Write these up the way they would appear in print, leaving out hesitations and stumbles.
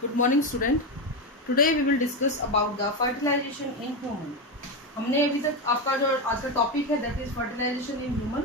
Good morning student. Today we will discuss about the fertilization in human. हमने अभी तक आपका जो आज का टॉपिक है that is fertilization in human,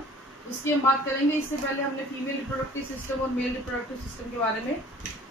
उसकी हम बात करेंगे। इससे पहले हमने फीमेल रिप्रोडक्टिव सिस्टम और मेल रिप्रोडक्टिव सिस्टम के बारे में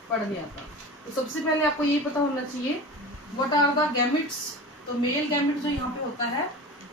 पढ़ लिया था। तो सबसे पहले आपको ये पता होना चाहिए व्हाट आर द गैमेट्स। तो मेल गैमेट जो यहाँ पे होता है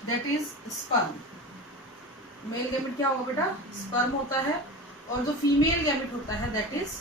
that is sperm. Male gamete क्या होगा बेटा? स्पर्म होता है। और जो फीमेल गैमेट होता है that is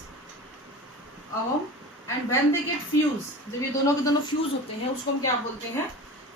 ovum. And when they get fuse, जब ये दोनों के दोनों फ्यूज होते हैं उसको हम क्या बोलते हैं?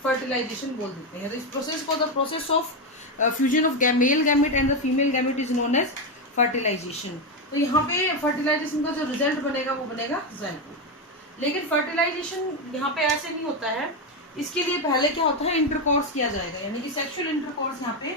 फर्टिलाइजेशन बोल देते हैं। तो इस प्रोसेस को the process of fusion of male gamete and the female gamete is known as fertilization. तो यहाँ पे फर्टिलाइजेशन का जो रिजल्ट बनेगा वो बनेगा जाइगोट। लेकिन फर्टिलाइजेशन यहाँ पे ऐसे नहीं होता है। इसके लिए पहले क्या होता है? इंटरकोर्स किया जाएगा, यानी कि सेक्सुअल इंटरकोर्स यहाँ पे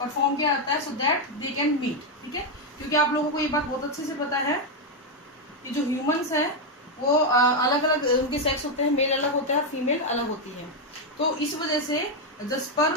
परफॉर्म किया जाता है so that they can meet. ठीक है, क्योंकि आप लोगों को ये बात बहुत अच्छे से पता है कि जो ह्यूमंस है वो अलग अलग उनके सेक्स होते हैं, मेल अलग होता है और फीमेल अलग होती है। तो इस वजह से the sperm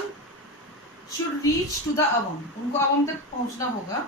should reach to the ovum, उनको अवम तक पहुंचना होगा।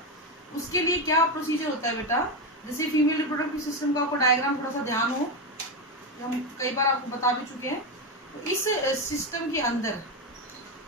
उसके लिए क्या प्रोसीजर होता है बेटा? जैसे फीमेल रिप्रोडक्टिव सिस्टम का आपको डायग्राम थोड़ा सा ध्यान हो, हम कई बार आपको बता भी चुके हैं। तो इस सिस्टम के अंदर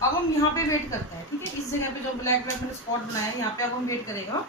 अवम यहाँ पे वेट करता है। ठीक है, इस जगह पे जो ब्लैक ब्लैक मैंने स्पॉट बनाया है यहाँ पे अवम वेट करेगा।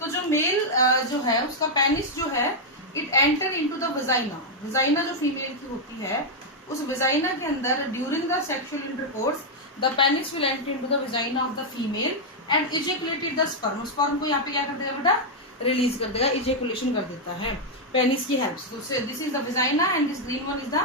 तो जो मेल जो है उसका पेनिस जो है it enter into the vagina. Vagina जो फीमेल की होती है उस वजाइना के अंदर during the sexual intercourse the penis will enter into the vagina of the female and ejaculated the sperm. Sperm को यहाँ पे क्या कर देगा बेटा? रिलीज कर देगा, इजेकुलेशन कर देता है पेनिस की हेल्प से। This is the vagina and this green one is the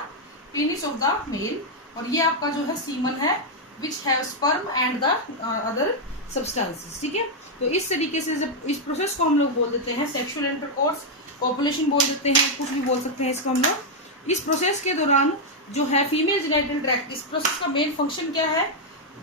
penis of the male. और ये आपका जो है सीमन है which have sperm and the other substances. ठीक है, तो इस तरीके से जब इस प्रोसेस को हम लोग बोल देते हैं सेक्सुअल इंटरकोर्स, पॉपुलेशन बोल देते हैं, कुछ भी बोल सकते हैं इसको हम लोग। इस प्रोसेस के दौरान जो है फीमेल जेनिटल ट्रैक्ट, इस प्रोसेस का मेन फंक्शन क्या है?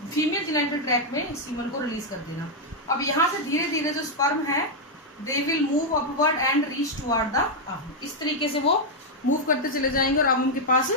फीमेल जेनिटल ट्रैक्ट में सीमन को रिलीज कर देना। अब यहाँ से धीरे धीरे जो स्पर्म है they will move upward and reach toward the ovum. इस तरीके से वो मूव करते चले जाएंगे और अवम के पास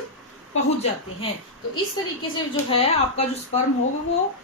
पहुंच जाते हैं। तो इस तरीके से जो है आपका जो स्पर्म होगा वो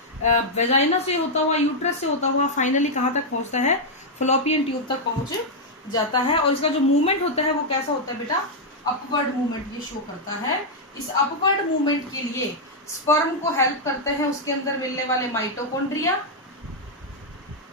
वेजाइना से होता हुआ, यूट्रस से होता हुआ फाइनली कहाँ तक पहुंचता है? फलोपियन ट्यूब तक पहुंच जाता है। और इसका जो मूवमेंट होता है वो कैसा होता है बेटा? अपवर्ड मूवमेंट ये शो करता है। इस अपवर्ड मूवमेंट के लिए स्पर्म को हेल्प करते हैं उसके अंदर मिलने वाले माइटोकॉन्ड्रिया।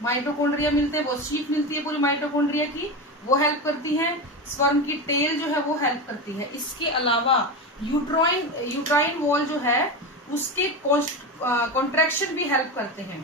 माइटोकॉन्ड्रिया मिलते हैं, वो शीट मिलती है पूरी माइटोकॉन्ड्रिया की, वो हेल्प करती है। स्पर्म की टेल जो है वो हेल्प करती है। इसके अलावा यूट्राइन वॉल जो है उसके कॉन्ट्रैक्शन भी हेल्प करते हैं।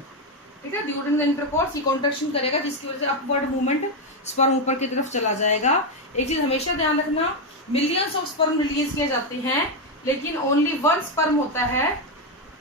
ठीक है, ड्यूरिंग द इंटरकोर्स ये कॉन्ट्रैक्शन करेगा जिसकी वजह से अपवर्ड मूवमेंट स्पर्म ऊपर की तरफ चला जाएगा। एक चीज हमेशा ध्यान रखना, मिलियंस ऑफ स्पर्म रिलीज किए जाते हैं लेकिन ओनली वन स्पर्म होता है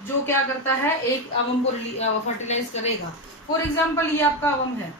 जो क्या करता है? एक अवम को फर्टिलाइज करेगा। फॉर एग्जाम्पल ये आपका अवम है,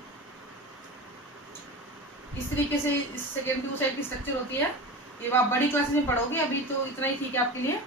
इस तरीके से इस सेकेंड टू साइड की स्ट्रक्चर होती है। ये आप बड़ी क्लासेस में पढ़ोगे, अभी तो इतना ही ठीक है आपके लिए।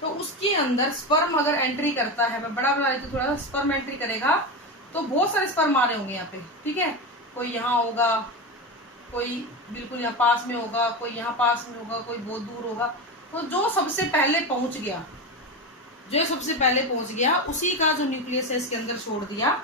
तो उसके अंदर स्पर्म अगर एंट्री करता है, मैं बड़ा बना रही थी थोड़ा सा, स्पर्म एंट्री करेगा तो बहुत सारे स्पर्म आ रहे होंगे यहाँ पे। ठीक है, कोई यहाँ होगा, कोई बिल्कुल यहाँ पास में होगा, कोई यहाँ पास में होगा, कोई बहुत दूर होगा। तो जो सबसे पहले पहुंच गया उसी का जो न्यूक्लियस है इसके अंदर छोड़ दिया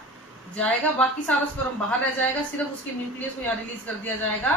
जाएगा। बाकी सारा स्पर्म बाहर रह जाएगा, सिर्फ उसके न्यूक्लियस को यहाँ रिलीज कर दिया जाएगा।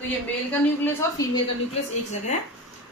तो ये मेल का न्यूक्लियस और फीमेल का न्यूक्लियस एक जगह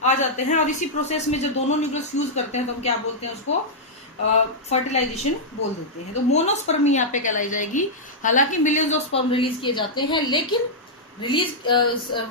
आ जाते हैं। और इसी प्रोसेस में जब दोनों न्यूक्लियस फ्यूज करते हैं तो हम क्या बोलते हैं? उसको फर्टिलाइजेशन बोल देते हैं। तो मोनोस्पर्मी यहाँ पे कहलाई जाएगी। हालांकि मिलियंस ऑफ स्पर्म रिलीज किए जाते हैं लेकिन रिलीज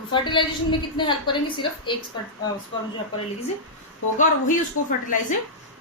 फर्टिलाइजेशन में कितने हेल्प करेंगे? सिर्फ एक स्पर्म जो आपका रिलीज होगा और वही उसको फर्टिलाइज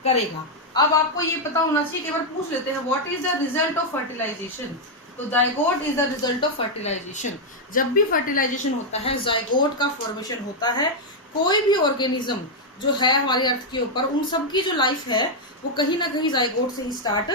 करेगा। अब आपको ये पता होना चाहिए, कई बार पूछ लेते हैं what is the result of fertilization. तो zygote is the result of fertilization. जब भी फर्टिलाइजेशन होता है जाइगोट का फॉर्मेशन होता है। कोई भी ऑर्गेनिज्म जो है हमारी अर्थ के ऊपर, उन सब की जो लाइफ है वो कहीं ना कहीं जाइगोट से ही स्टार्ट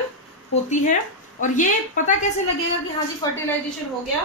होती है। और ये पता कैसे लगेगा कि हाँ जी फर्टिलाइजेशन हो गया?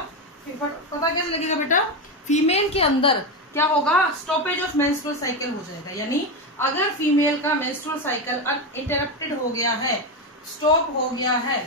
पता कैसे लगेगा बेटा? फीमेल के अंदर क्या होगा? स्टॉपेज ऑफ मेंस्ट्रुअल साइकिल हो जाएगा। यानी अगर फीमेल का मेंस्ट्रुअल साइकिल इंटरप्टेड हो गया है, स्टॉप हो गया है,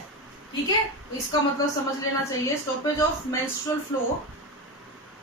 ठीक है, तो इसका मतलब समझ लेना चाहिए stoppage of menstrual flow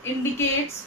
indicates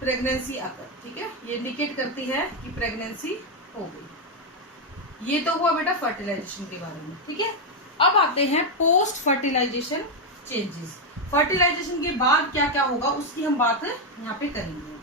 pregnancy occur. ठीक है, ये इंडिकेट करती है कि प्रेगनेंसी हो गई। ये तो हुआ बेटा फर्टिलाइजेशन के बारे में। ठीक है, अब आते हैं पोस्ट फर्टिलाइजेशन चेंजेस। फर्टिलाइजेशन के बाद क्या क्या होगा उसकी हम बात यहाँ पे करेंगे।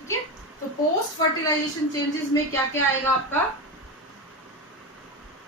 ठीक है, तो पोस्ट फर्टिलाइजेशन चेंजेस में क्या क्या आएगा आपका,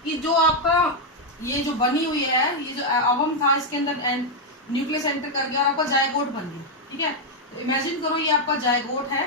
कि जो आपका ये जो बनी हुई है, ये जो अवम था इसके अंदर न्यूक्लियस एंटर कर गया और आपका जायगोट बन गया। ठीक है, तो इमेजिन करो ये आपका जायगोट है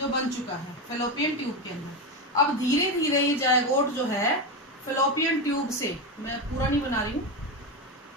जो बन चुका है फेलोपियन ट्यूब के अंदर। अब धीरे धीरे ये जायगोट जो है फेलोपियन ट्यूब से, मैं पूरा नहीं बना रही हूँ,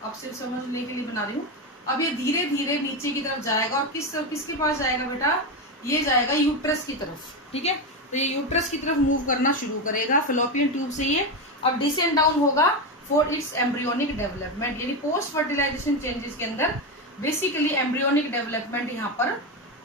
अब सिर्फ समझने के लिए बना रही हूँ। अब ये धीरे धीरे नीचे की तरफ जाएगा और किसके पास जाएगा बेटा, ये जाएगा यूट्रस की तरफ। ठीक है, तो ये यूट्रस की तरफ मूव करना शुरू करेगा फेलोपियन ट्यूब से। ये अब डिसेंड डाउन होगा फॉर इट्स एम्ब्रियोनिक डेवलपमेंट, यानी पोस्ट फर्टिलाइजेशन चेंजेस के अंदर बेसिकली एम्ब्रियोनिक डेवलपमेंट यहाँ पर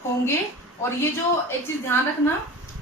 होंगे। और ये जो एक चीज ध्यान रखना,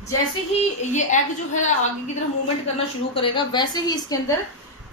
जैसे ही ये एग जो है आगे की तरफ मूवमेंट करना शुरू करेगा वैसे ही इसके अंदर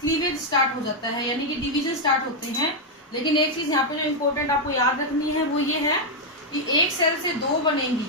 क्लीवेज स्टार्ट हो जाता है, यानी कि डिवीजन स्टार्ट होते हैं। लेकिन एक चीज यहाँ पे जो इम्पोर्टेंट आपको याद रखनी है वो ये है कि एक सेल से 2 बनेंगी,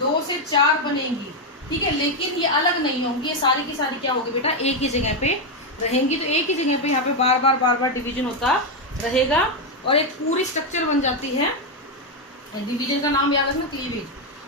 2 से 4 बनेंगी। ठीक है, लेकिन ये अलग नहीं होंगी, ये सारी की सारी क्या होगी बेटा, एक ही जगह पे रहेंगी। तो एक ही जगह पे यहाँ पे बार बार डिवीजन होता रहेगा और एक पूरी स्ट्रक्चर बन जाती है। डिवीजन का नाम याद रखना, क्लीवेज।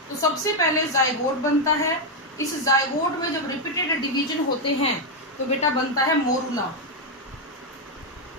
तो सबसे पहले जायगोट बनता है। इस जायगोट में जब रिपीटेड डिवीजन होते हैं तो बेटा बनता है मोरुला।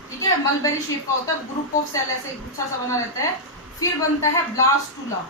ठीक है, मलबेरी शेप का होता है, ग्रुप ऑफ सेल ऐसे गुच्छा सा बना रहता है। फिर बनता है ब्लास्टुला,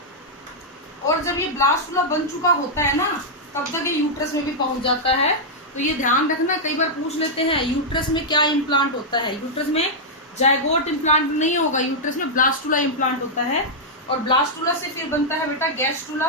और जब ये ब्लास्टुला बन चुका होता है ना तब तक ये यूट्रस में भी पहुंच जाता है। तो ये ध्यान रखना, कई बार पूछ लेते हैं यूट्रस में क्या इम्प्लांट होता है। यूट्रस में जायगोट इम्प्लांट नहीं होगा, यूट्रस में ब्लास्टुला इम्प्लांट होता है। और ब्लास्टुला से फिर बनता है बेटा गैस्ट्रुला,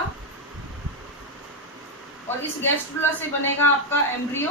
और इस गैस्ट्रुला से बनेगा आपका एम्ब्रियो,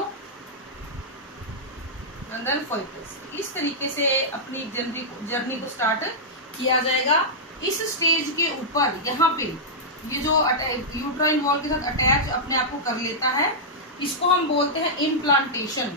नंदन फोइटस। इस तरीके से अपनी जर्नी को स्टार्ट किया जाएगा। इस स्टेज के ऊपर यहाँ पे ये जो यूट्राइन वॉल के साथ अटैच अपने आप को कर लेता है, इसको हम बोलते हैं इम्प्लांटेशन।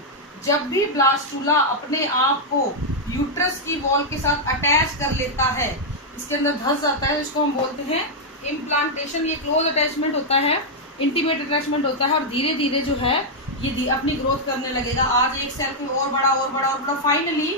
जब भी ब्लास्टुला अपने आप को यूट्रस की वॉल के साथ अटैच कर लेता है, इसके अंदर धंस जाता है, इसको हम बोलते हैं इम्प्लांटेशन। ये क्लोज अटैचमेंट होता है, इंटीमेट अटैचमेंट होता है, और धीरे धीरे जो है ये अपनी ग्रोथ करने लगेगा। आज एक सेल को और बड़ा और बड़ा और बड़ा, फाइनली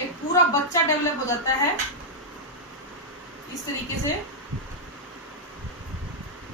एक पूरा बच्चा डेवलप हो जाता है। इस तरीके से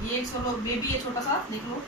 ये एक बेबी है छोटा सा, देख लो,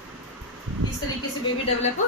इस तरीके से बेबी डेवलप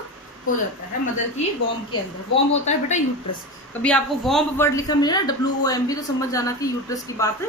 हो जाता है मदर की वॉर्म के अंदर। वॉर्म होता है बेटा यूट्रस। कभी आपको वॉर्म वर्ड लिखा मिले ना WOMB, तो समझ जाना कि यूट्रस की बात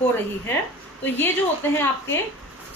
हो रही है। तो ये जो होते हैं आपके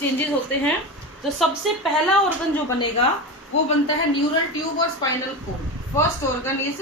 चेंजेस होते हैं। तो सबसे पहला ऑर्गन जो बनेगा वो बनता है न्यूरल ट्यूब और spinal cord. First organ is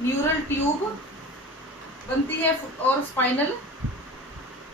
neural tube बनती है और स्पाइनल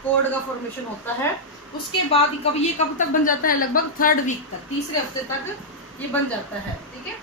कोड का फॉर्मेशन होता है। उसके बाद ये कब तक बन जाता है, लगभग 3rd वीक तक, तीसरे हफ्ते तक ये बन जाता है। ठीक है,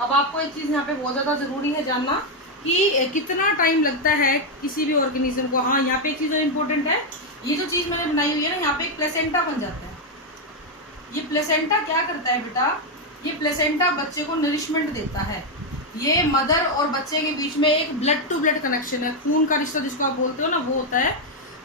अब आपको एक चीज यहाँ पे बहुत ज्यादा जरूरी है जानना कि कितना टाइम लगता है किसी भी ऑर्गेनिज्म को। हाँ, यहाँ पे एक चीज इम्पोर्टेंट है, ये जो चीज मैंने बनाई हुई है ना, यहाँ पे एक प्लेसेंटा बन जाता है। ये प्लेसेंटा क्या करता है बेटा, ये प्लेसेंटा बच्चे को नरिशमेंट देता है। ये मदर और बच्चे के बीच में एक ब्लड टू ब्लड कनेक्शन है, खून का रिश्ता जिसको आप बोलते हो ना, वो होता है।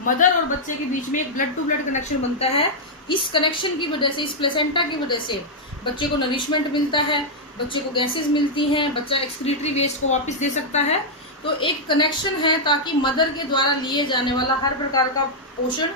मदर और बच्चे के बीच में एक ब्लड टू ब्लड कनेक्शन बनता है। इस कनेक्शन की वजह से, इस प्लेसेंटा की वजह से बच्चे को नरिशमेंट मिलता है, बच्चे को गैसेस मिलती हैं, बच्चा एक्सक्रीटरी वेस्ट को वापस दे सकता है। तो एक कनेक्शन है ताकि मदर के द्वारा लिए जाने वाला हर प्रकार का पोषण,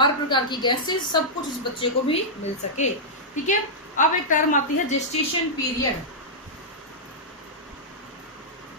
हर प्रकार की गैसेस, सब कुछ इस बच्चे को भी मिल सके। ठीक है, अब एक टर्म आती है जेस्टेशन पीरियड।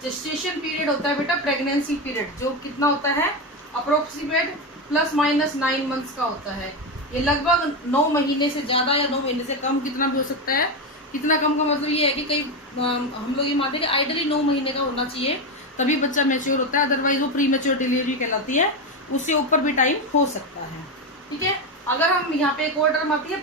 जेस्टेशन पीरियड होता है बेटा प्रेगनेंसी पीरियड, जो कितना होता है, अप्रोक्सीमेट +- 9 मंथ्स का होता है। ये लगभग 9 महीने से ज्यादा या 9 महीने से कम, कितना भी हो सकता है। कितना कम का मतलब ये है कि कई हम लोग ये मानते हैं कि आइडियली 9 महीने का होना चाहिए, तभी बच्चा मैच्योर होता है, अदरवाइज वो प्री मैच्योर डिलीवरी कहलाती है, उससे ऊपर भी टाइम हो सकता है। ठीक है, अगर हम यहाँ पे एक और टर्म आती है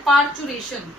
पार्चुरेशन।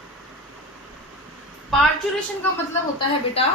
पार्चुरेशन का मतलब होता है बेटा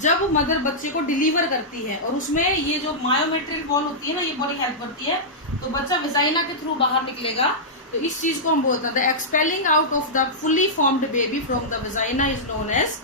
जब मदर बच्चे को डिलीवर करती है और उसमें ये जो मायोमेट्रियल वॉल होती है ना, ये बड़ी हेल्प करती है, तो बच्चा विजाइना के थ्रू बाहर निकलेगा। तो इस चीज को हम बोलते हैं the expelling out of the fully formed baby from the vagina is known as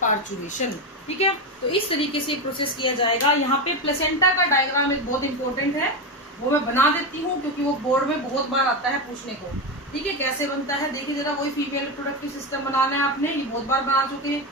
parturition. ठीक है, तो इस तरीके से प्रोसेस किया जाएगा। यहाँ पे प्लेसेंटा का डायग्राम एक बहुत इंपॉर्टेंट है, वो मैं बना देती हूँ क्योंकि वो बोर्ड में बहुत बार आता है पूछने को। ठीक है, कैसे बनता है देखिए जरा, वही फीमेल रिप्रोडक्टिव सिस्टम बनाना है आपने, ये बहुत बार बना चुके हैं,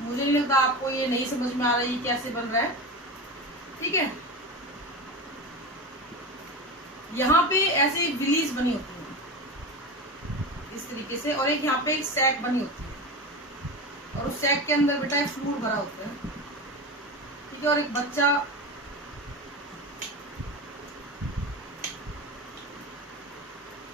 मुझे नहीं लगता आपको ये नहीं समझ में आ रहा है ये कैसे बन रहा है। ठीक है, यहाँ पे ऐसे विलीज बनी होती है इस तरीके से, और एक यहाँ पे एक सैक बनी होती है, और उस सैक के अंदर बेटा एक फ्लूइड भरा होता है, ठीक है। और एक बच्चा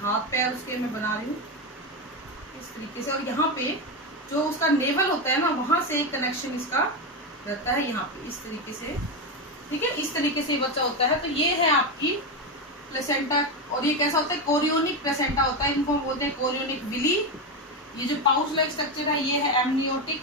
हाथ पैर उसके मैं बना रही हूँ इस तरीके से, और यहाँ पे जो उसका नेवल होता है ना, वहां से एक कनेक्शन इसका रहता है यहाँ पे इस तरीके से, ठीक है। इस तरीके से बच्चा होता है। तो ये है आपकी प्लेसेंटा, और ये कैसा होता है, कोरियोनिक प्लेसेंटा होता है, इनको हम बोलते हैं कोरियोनिक विली। ये जो पाउच लाइक स्ट्रक्चर है ये है एमनियोटिक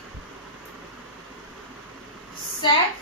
सैक,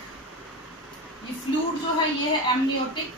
ये फ्लूइड जो है ये है एमनियोटिक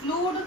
फ्लूइड,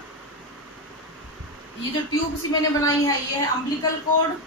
ये जो ट्यूब सी मैंने बनाई है ये है अम्बिलिकल कॉर्ड,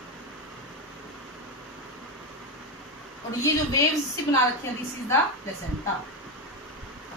और ये जो वेव्स सी बना रखी है this is the placenta.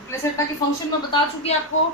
Placenta के फंक्शन में बता चुकी आपको,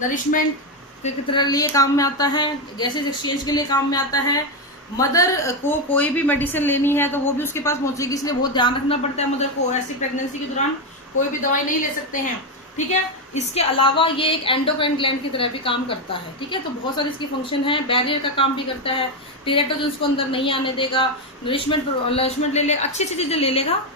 नरिशमेंट के तरह लिए काम में आता है, गैसेज एक्सचेंज के लिए काम में आता है। मदर को कोई भी मेडिसिन लेनी है तो वो भी उसके पास पहुंचेगी, इसलिए बहुत ध्यान रखना पड़ता है मदर को। ऐसी प्रेगनेंसी के दौरान कोई भी दवाई नहीं ले सकते हैं, ठीक है। इसके अलावा ये एक एंडोक्राइन ग्लैंड की तरह भी काम करता है, ठीक है। तो बहुत सारे इसके फंक्शन है, बैरियर का काम भी करता है, टेरेटोजेंस को अंदर नहीं आने देगा, नरिशमेंट ले लेगा, अच्छी अच्छी चीजें ले लेगा,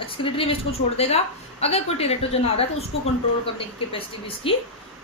एक्सक्रीटरी वेस्ट को छोड़ देगा। अगर कोई टेरेटोजन आ रहा है तो उसको कंट्रोल करने की कैपेसिटी भी इसकी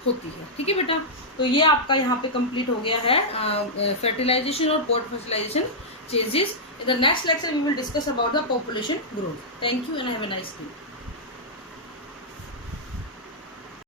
होती है, ठीक है बेटा। तो ये आपका यहाँ पे कंप्लीट हो गया है फर्टिलाइजेशन और post fertilization changes. In the next lecture we will discuss about the population growth. Thank you and have a nice day.